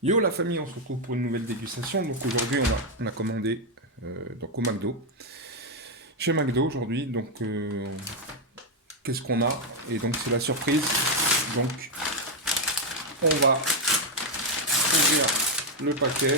Yo la famille, on se retrouve pour une nouvelle dégustation. Donc aujourd'hui on a commandé donc au McDo. Chez McDo aujourd'hui, donc qu'est-ce qu'on a? Et donc c'est la surprise. Donc on va ouvrir le paquet.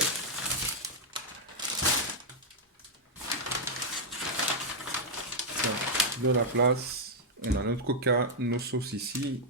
Tiens, de la place. On a notre coca, nos sauces ici.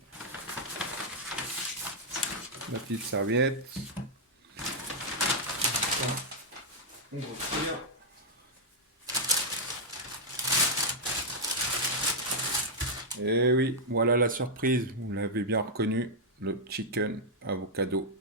La petite serviette. Tiens, on retire. Et oui, voilà la surprise, vous l'avez bien reconnu, le chicken avocado.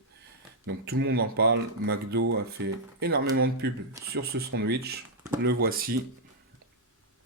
Donc tout le monde en parle, McDo a fait énormément de pubs sur ce sandwich, le voici.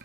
Je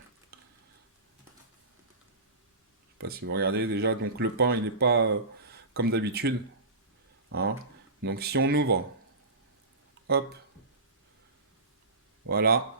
sais pas si vous regardez déjà, donc le pain il n'est pas comme d'habitude, hein. Donc si on ouvre, hop, voilà.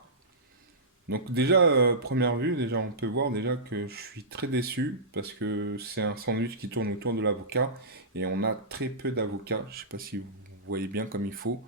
Donc déjà, première vue, déjà on peut voir déjà que je suis très déçu parce que c'est un sandwich qui tourne autour de l'avocat et on a très peu d'avocats. Je sais pas si vous voyez bien comme il faut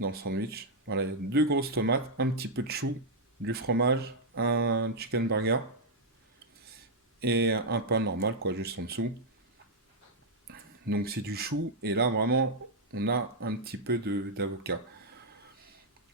dans le sandwich. Voilà, il y a deux grosses tomates, un petit peu de chou, du fromage, un chicken burger et un pain normal quoi, juste en dessous. Donc c'est du chou et là vraiment on a un petit peu d'avocat.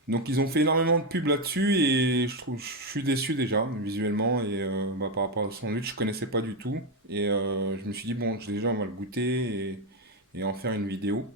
Donc ils ont fait énormément de pubs là-dessus et je suis déçu déjà visuellement et par rapport au sandwich je connaissais pas du tout et je me suis dit bon déjà on va le goûter et en faire une vidéo.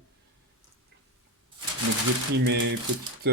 Donc j'ai pris mes petites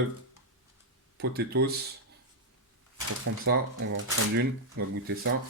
potatoes, on va prendre ça, on va en prendre une, on va goûter ça.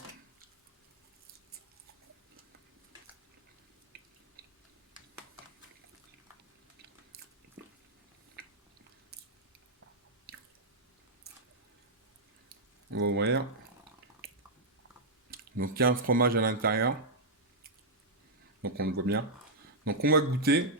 On va ouvrir. Donc il y a un fromage à l'intérieur, donc on le voit bien. Donc on va goûter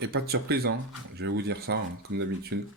et pas de surprise, hein. Je vais vous dire ça hein, comme d'habitude.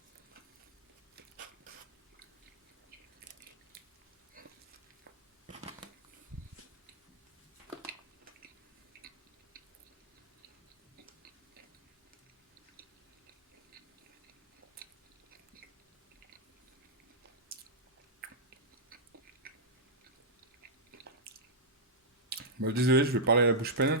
Bah, désolé, je vais parler à la bouche pleine.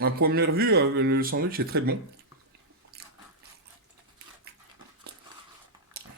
À première vue, le sandwich est très bon.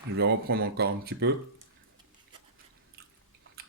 Je vais reprendre encore un petit peu.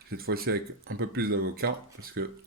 Cette fois-ci avec un peu plus d'avocat parce que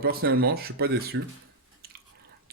personnellement, je suis pas déçu.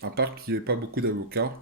À part qu'il n'y ait pas beaucoup d'avocat.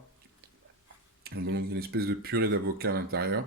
Donc il y a une espèce de purée d'avocat à l'intérieur,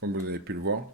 comme vous avez pu le voir.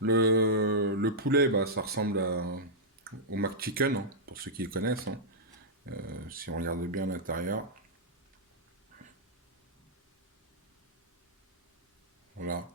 Le poulet, bah, ça ressemble au McChicken, hein, pour ceux qui le connaissent, hein. Si on regarde bien à l'intérieur, voilà.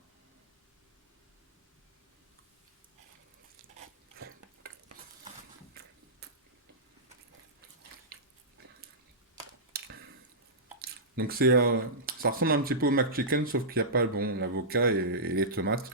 Donc ça ressemble un petit peu au McChicken, sauf qu'il n'y a pas bon, l'avocat et les tomates.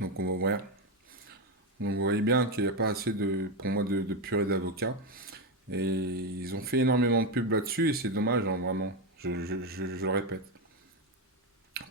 Donc on va ouvrir. Donc vous voyez bien qu'il n'y a pas assez pour moi de purée d'avocat. Et ils ont fait énormément de pubs là-dessus et c'est dommage, hein, vraiment. Je le répète.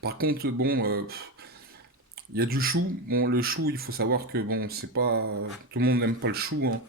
Par contre, bon, il y a du chou. Bon, le chou, il faut savoir que bon, c'est pas tout le monde n'aime pas le chou, hein.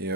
Et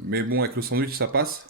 mais bon, avec le sandwich, ça passe.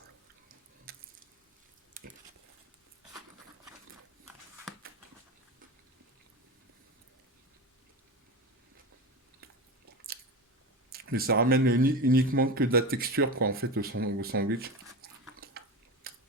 Mais ça ramène uniquement que de la texture, quoi, en fait, au sandwich.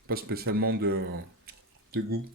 Pas spécialement de goût.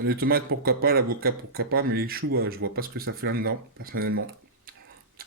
Les tomates, pourquoi pas, l'avocat, pourquoi pas, mais les choux, je vois pas ce que ça fait là-dedans, personnellement.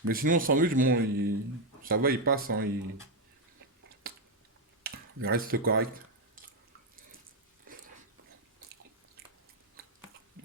Mais sinon, le sandwich, bon, ça va, il passe, hein, il reste correct.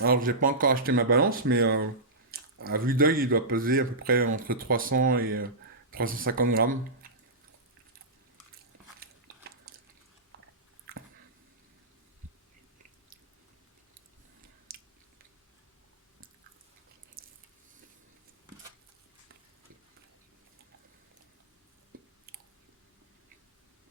Alors, j'ai pas encore acheté ma balance, mais à vue d'œil, il doit peser à peu près entre 300 et 350 grammes.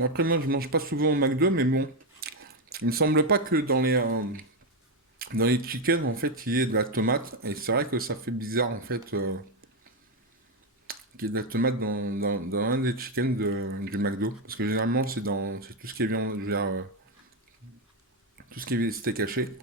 Après, moi, je mange pas souvent au McDo, mais bon, il me semble pas que dans les chicken, en fait, il y ait de la tomate. Et c'est vrai que ça fait bizarre, en fait, qu'il y ait de la tomate dans un des chicken du McDo. Parce que généralement, c'est tout ce qui est viande, je veux dire, tout ce qui est steak haché.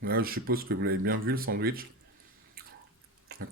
Là, je suppose que vous l'avez bien vu, le sandwich.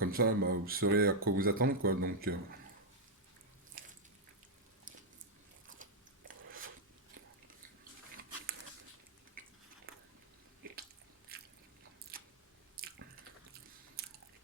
Comme ça, bah, vous saurez à quoi vous attendre, quoi. Donc,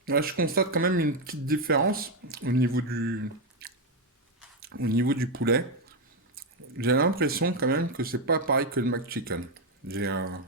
là, je constate quand même une petite différence au niveau du poulet. J'ai l'impression quand même que c'est pas pareil que le McChicken. J'ai un...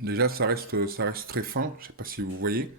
Déjà, ça reste très fin. Je sais pas si vous voyez.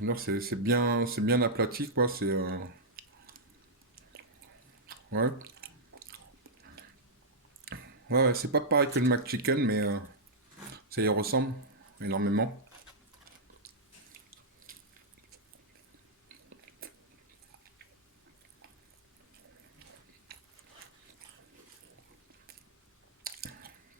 Non, c'est bien aplati, quoi. Ouais, ouais, c'est pas pareil que le McChicken, mais ça y ressemble énormément.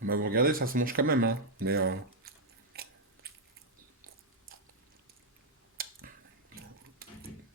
Bah, vous regardez, ça se mange quand même, hein. Mais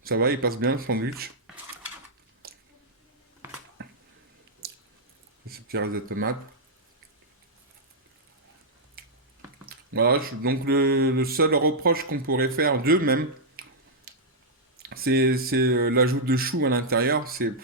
ça va, il passe bien le sandwich. Ce petit reste de tomate. Voilà, donc le seul reproche qu'on pourrait faire d'eux même, c'est l'ajout de choux à l'intérieur. Je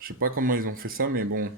sais pas comment ils ont fait ça, mais bon.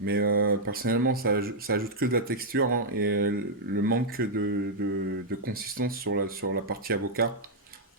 Mais personnellement, ça ajoute que de la texture, hein, et le manque de consistance sur la partie avocat,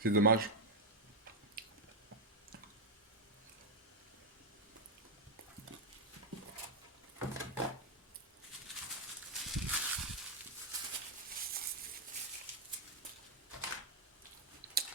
c'est dommage.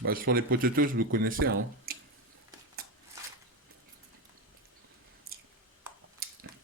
Bah, sur les potatoes, vous connaissez, hein.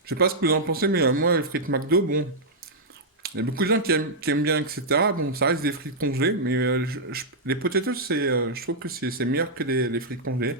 Je sais pas ce que vous en pensez, mais moi, les frites McDo, bon, il y a beaucoup de gens qui aiment bien, etc. Bon, ça reste des frites congelées, mais les potatoes, je trouve que c'est meilleur que les frites congelées.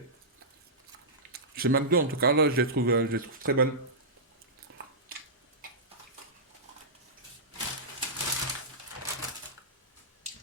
Chez McDo, en tout cas, là, je les trouve très bonnes.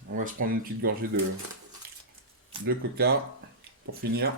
On va se prendre une petite gorgée de coca pour finir.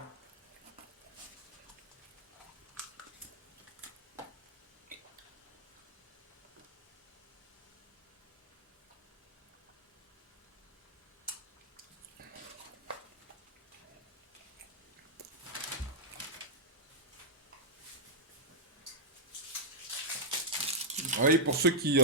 Ah oui, pour ceux qui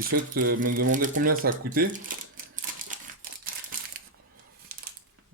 souhaitent me demander combien ça a coûté,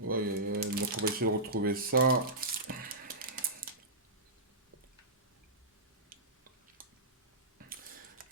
ouais, donc on va essayer de retrouver ça.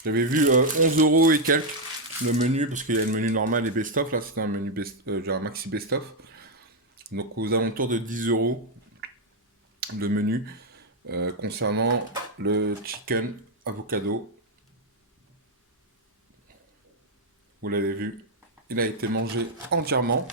J'avais vu 11 euros et quelques le menu, parce qu'il y a le menu normal et best-of. Là, c'était un menu genre un maxi best-of. Donc aux alentours de 10 euros de menu concernant le chicken avocado. Vous l'avez vu, il a été mangé entièrement.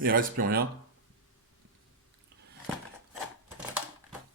Il reste plus rien.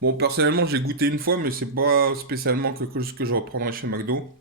Bon, personnellement, j'ai goûté une fois, mais c'est pas spécialement quelque chose que je reprendrai chez McDo.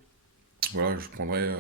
Voilà, je prendrai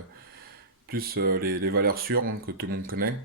plus les valeurs sûres, hein, que tout le monde connaît.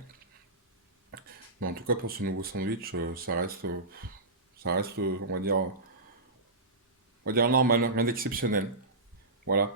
Mais en tout cas, pour ce nouveau sandwich, ça reste, on va dire normal, rien d'exceptionnel. Voilà.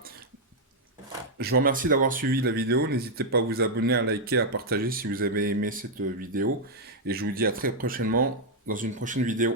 Je vous remercie d'avoir suivi la vidéo. N'hésitez pas à vous abonner, à liker, à partager si vous avez aimé cette vidéo. Et je vous dis à très prochainement dans une prochaine vidéo.